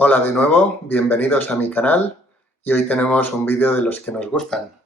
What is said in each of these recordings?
Hola de nuevo, bienvenidos a mi canal y hoy tenemos un vídeo de los que nos gustan,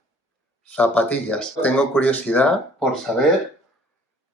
zapatillas. Tengo curiosidad por saber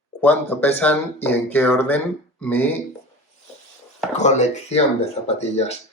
cuánto pesan y en qué orden mi colección de zapatillas.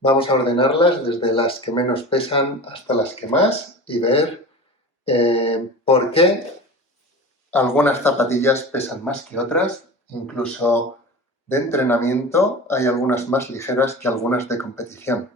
Vamos a ordenarlas desde las que menos pesan hasta las que más y ver por qué algunas zapatillas pesan más que otras, incluso de entrenamiento hay algunas más ligeras que algunas de competición.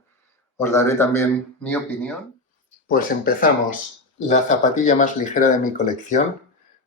Os daré también mi opinión. Pues empezamos. La zapatilla más ligera de mi colección,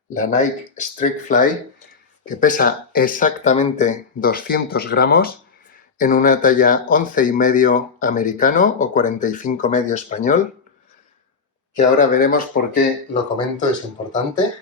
la Nike Streak Fly, que pesa exactamente 200 gramos en una talla 11,5 americano o 45 medio español, que ahora veremos por qué lo comento, es importante.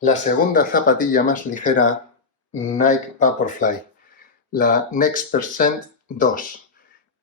La segunda zapatilla más ligera, Nike Vaporfly, la Next Percent 2.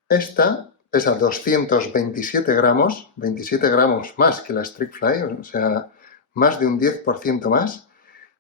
Esta pesa 227 gramos, 27 gramos más que la Streak Fly, o sea, más de un 10% más,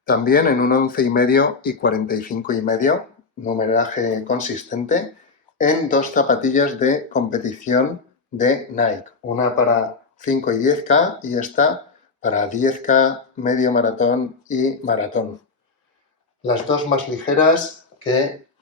también en un 11,5 y 45,5, numeraje consistente, en dos zapatillas de competición de Nike, una para 5 y 10K y esta para 10K, medio maratón y maratón. Las dos más ligeras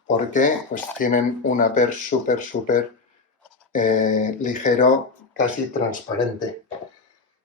porque pues tienen un upper súper ligero, casi transparente.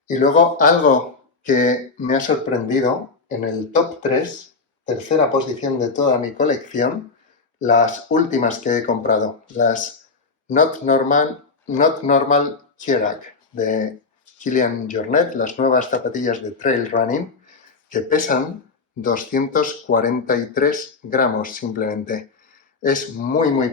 Y luego algo que me ha sorprendido, en el top 3, tercera posición de toda mi colección, las últimas que he comprado, las Not Normal Kerak de Kilian Jornet, las nuevas zapatillas de trail running, que pesan 243 gramos simplemente. Es muy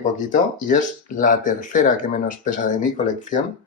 poquito y es la tercera que menos pesa de mi colección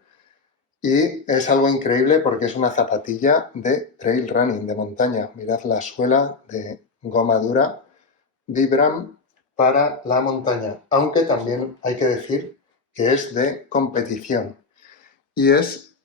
y es algo increíble porque es una zapatilla de trail running, de montaña. Mirad la suela de goma dura Vibram para la montaña, aunque también hay que decir que es de competición. Y es,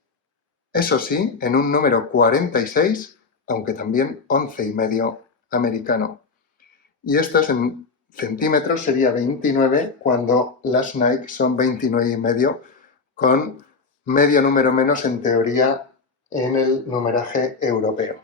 eso sí, en un número 46, aunque también 11,5 americano. Y estas en centímetros sería 29 cuando las Nike son 29,5 con medio número menos en teoría en el numeraje europeo.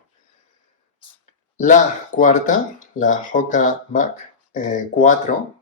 La cuarta, la Hoka Mach 4,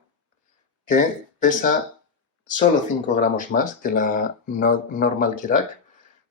que pesa solo 5 gramos más que la Normal Kerak,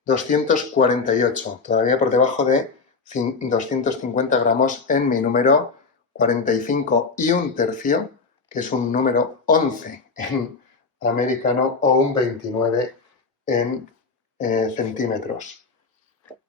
248, todavía por debajo de 250 gramos en mi número 45 y un tercio, que es un número 11 en americano o un 29 en centímetros.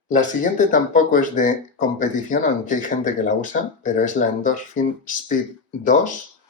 La siguiente tampoco es de competición, aunque hay gente que la usa, pero es la Endorphin Speed 2.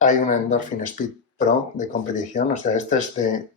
Hay una Endorphin Speed Pro de competición, o sea, esta es de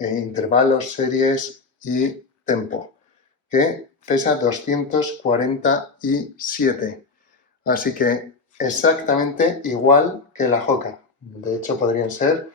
intervalos, series y tempo, que pesa 247. Así que exactamente igual que la Hoka. De hecho, podrían ser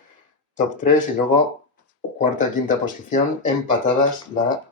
top 3 y luego cuarta, quinta posición, empatadas la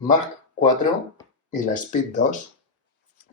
Mach 4 y la Speed 2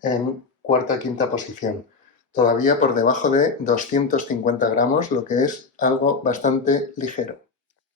en cuarta, quinta posición. Todavía por debajo de 250 gramos, lo que es algo bastante ligero.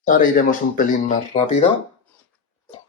Ahora iremos un pelín más rápido.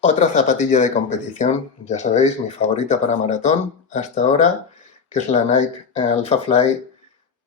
Otra zapatilla de competición, ya sabéis, mi favorita para maratón hasta ahora, que es la Nike Alpha Fly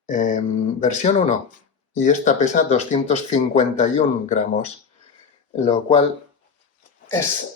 versión 1. Y esta pesa 251 gramos, lo cual es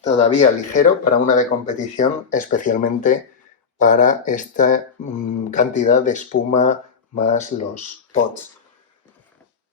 todavía ligero para una de competición, especialmente para esta cantidad de espuma más los pods.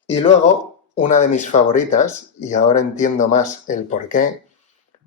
Y luego, una de mis favoritas, y ahora entiendo más el porqué,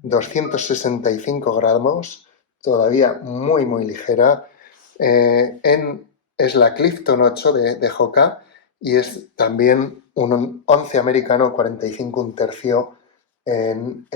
265 gramos, todavía muy ligera, es la Clifton 8 de Hoka y es también un 11 americano, 45 un tercio en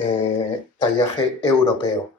tallaje europeo.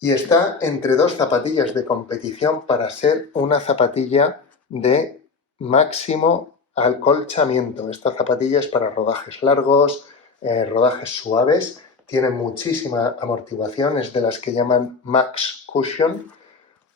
Y está entre dos zapatillas de competición para ser una zapatilla de máximo acolchamiento. Esta zapatilla es para rodajes largos, rodajes suaves, tiene muchísima amortiguación, es de las que llaman Max Cushion,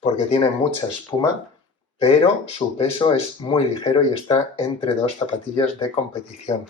porque tiene mucha espuma pero su peso es muy ligero y está entre dos zapatillas de competición,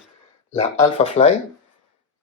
la Alphafly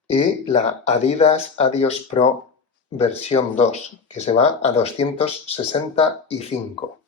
y la Adidas Adios Pro versión 2, que se va a 265.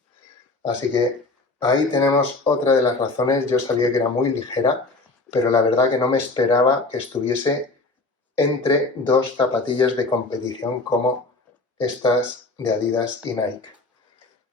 Así que ahí tenemos otra de las razones. Yo sabía que era muy ligera, pero la verdad que no me esperaba que estuviese entre dos zapatillas de competición como estas de Adidas y Nike.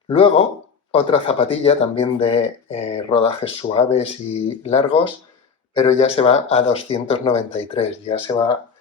Luego, otra zapatilla también de rodajes suaves y largos, pero ya se va a 293, ya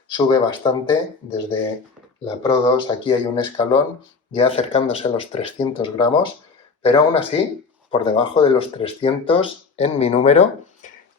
sube bastante desde la Pro 2, aquí hay un escalón ya acercándose a los 300 gramos, pero aún así por debajo de los 300 en mi número,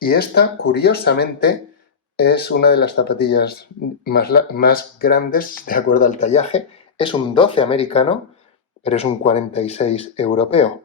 y esta curiosamente es una de las zapatillas más grandes de acuerdo al tallaje, es un 12 americano, pero es un 46 europeo.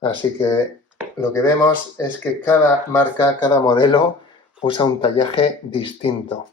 Así que lo que vemos es que cada marca, cada modelo usa un tallaje distinto.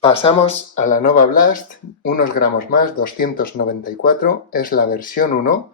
Pasamos a la Nova Blast, unos gramos más, 294, es la versión 1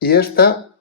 y esta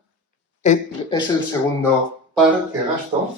es el segundo par que gasto.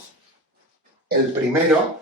El primero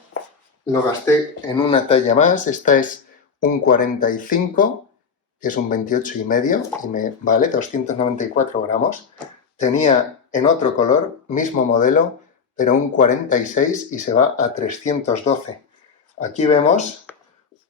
lo gasté en una talla más, esta es un 45, que es un 28,5 y me vale 294 gramos. Tenía en otro color, mismo modelo, pero un 46 y se va a 312. Aquí vemos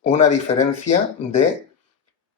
una diferencia de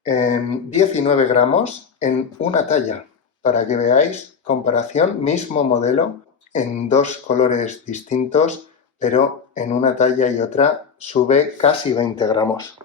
19 gramos en una talla, para que veáis comparación, mismo modelo, en dos colores distintos, pero en una talla y otra sube casi 20 gramos.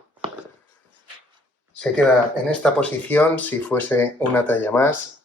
Se queda en esta posición, si fuese una talla más,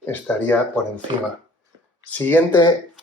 estaría por encima. Siguiente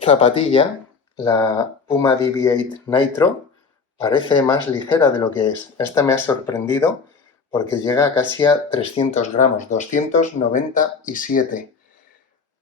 zapatilla, la Puma DB8 Nitro, parece más ligera de lo que es. Esta me ha sorprendido porque llega casi a 300 gramos, 297.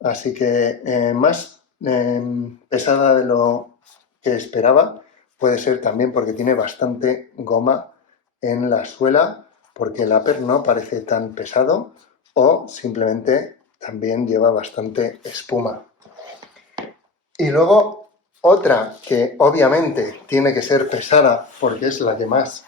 Así que más pesada de lo que esperaba. Puede ser también porque tiene bastante goma en la suela, porque el upper no parece tan pesado, o simplemente también lleva bastante espuma. Y luego otra que obviamente tiene que ser pesada porque es la que más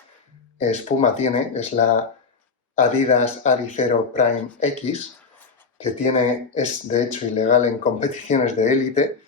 espuma tiene, es la Adidas Adizero Prime X, que es de hecho ilegal en competiciones de élite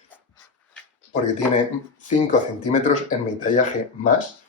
porque tiene 5 centímetros en mi tallaje más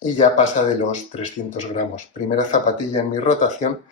y ya pasa de los 300 gramos. Primera zapatilla en mi rotación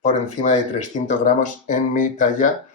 por encima de 300 gramos en mi talla,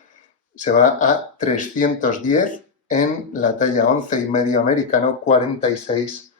se va a 310 en la talla 11,5 americano, 46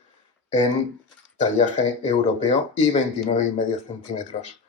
en tallaje europeo y 29,5 centímetros.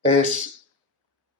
Es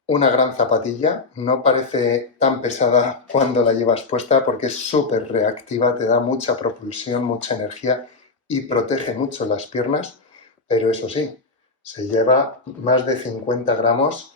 una gran zapatilla, no parece tan pesada cuando la llevas puesta porque es súper reactiva, te da mucha propulsión, mucha energía y protege mucho las piernas, pero eso sí, se lleva más de 50 gramos,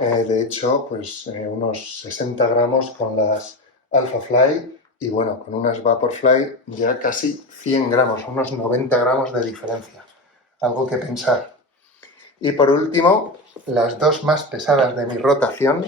de hecho, pues unos 60 gramos con las Alphafly y bueno, con unas Vaporfly ya casi 100 gramos, unos 90 gramos de diferencia, algo que pensar. Y por último, las dos más pesadas de mi rotación,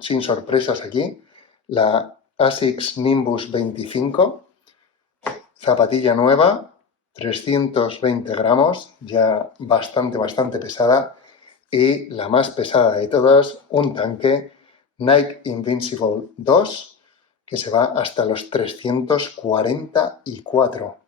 sin sorpresas aquí, la Asics Nimbus 25, zapatilla nueva, 320 gramos, ya bastante pesada, y la más pesada de todas, un tanque Nike Invincible 2, que se va hasta los 344. O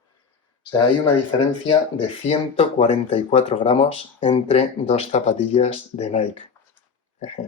sea, hay una diferencia de 144 gramos entre dos zapatillas de Nike.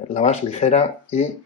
La más ligera y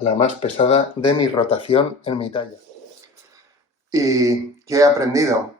la más pesada de mi rotación en mi talla. ¿Y qué he aprendido?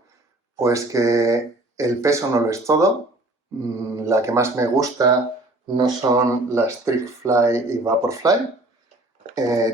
Pues que el peso no lo es todo. La que más me gusta no son las Trickfly y Vaporfly.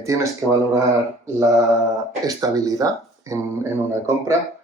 Tienes que valorar la estabilidad en una compra.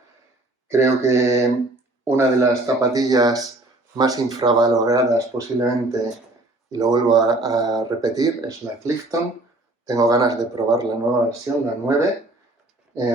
Creo que una de las zapatillas más infravaloradas posiblemente, y lo vuelvo a repetir, es la Clifton. Tengo ganas de probar la nueva versión, la 9,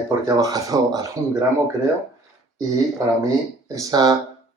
porque ha bajado algún gramo, creo, y para mí esa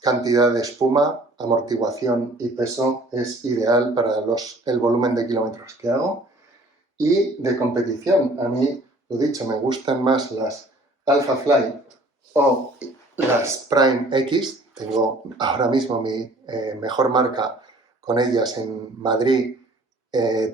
cantidad de espuma amortiguación y peso es ideal para el volumen de kilómetros que hago. Y de competición, a mí, lo dicho, me gustan más las Alpha Fly o las Prime X. Tengo ahora mismo mi mejor marca con ellas en Madrid,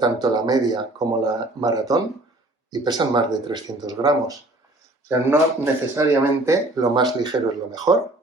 tanto la media como la maratón, y pesan más de 300 gramos. O sea, no necesariamente lo más ligero es lo mejor.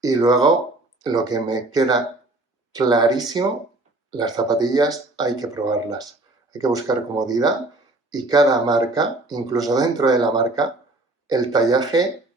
Y luego, lo que me queda clarísimo, las zapatillas hay que probarlas. Hay que buscar comodidad y cada marca, incluso dentro de la marca, el tallaje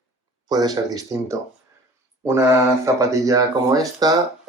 puede ser distinto. Una zapatilla como esta,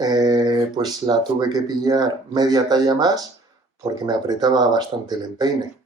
pues la tuve que pillar media talla más porque me apretaba bastante el empeine,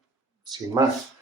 sin más.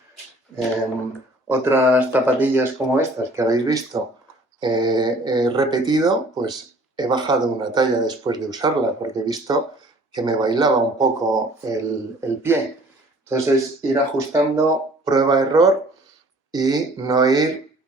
Otras zapatillas como estas que habéis visto, he repetido, pues he bajado una talla después de usarla porque he visto que me bailaba un poco el pie. Entonces, ir ajustando prueba-error y no ir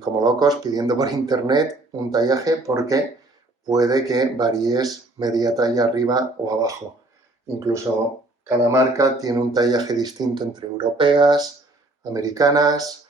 como locos pidiendo por internet un tallaje porque puede que varíes media talla arriba o abajo. Incluso cada marca tiene un tallaje distinto entre europeas, americanas,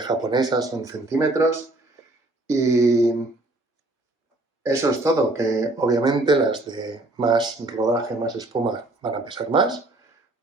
japonesas en centímetros, y eso es todo, que obviamente las de más rodaje, más espuma van a pesar más,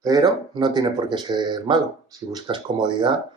pero no tiene por qué ser malo. Si buscas comodidad,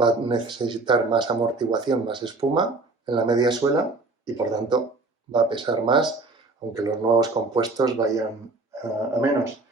va a necesitar más amortiguación, más espuma en la media suela y por tanto va a pesar más, aunque los nuevos compuestos vayan a menos.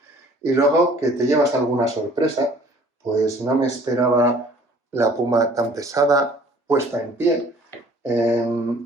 Y luego que te llevas alguna sorpresa, pues no me esperaba la Puma tan pesada puesta en pie.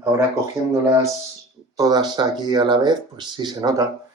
Ahora cogiéndolas todas aquí a la vez, pues sí se nota.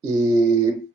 Y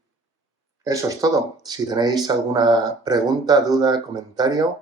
eso es todo. Si tenéis alguna pregunta, duda, comentario,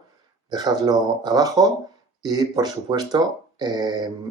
dejadlo abajo y, por supuesto,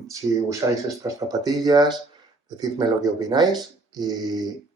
si usáis estas zapatillas, decidme lo que opináis y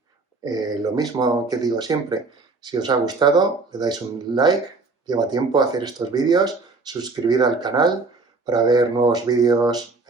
lo mismo que digo siempre, si os ha gustado, le dais un like, lleva tiempo hacer estos vídeos, suscribir al canal para ver nuevos vídeos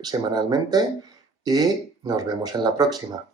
semanalmente y nos vemos en la próxima.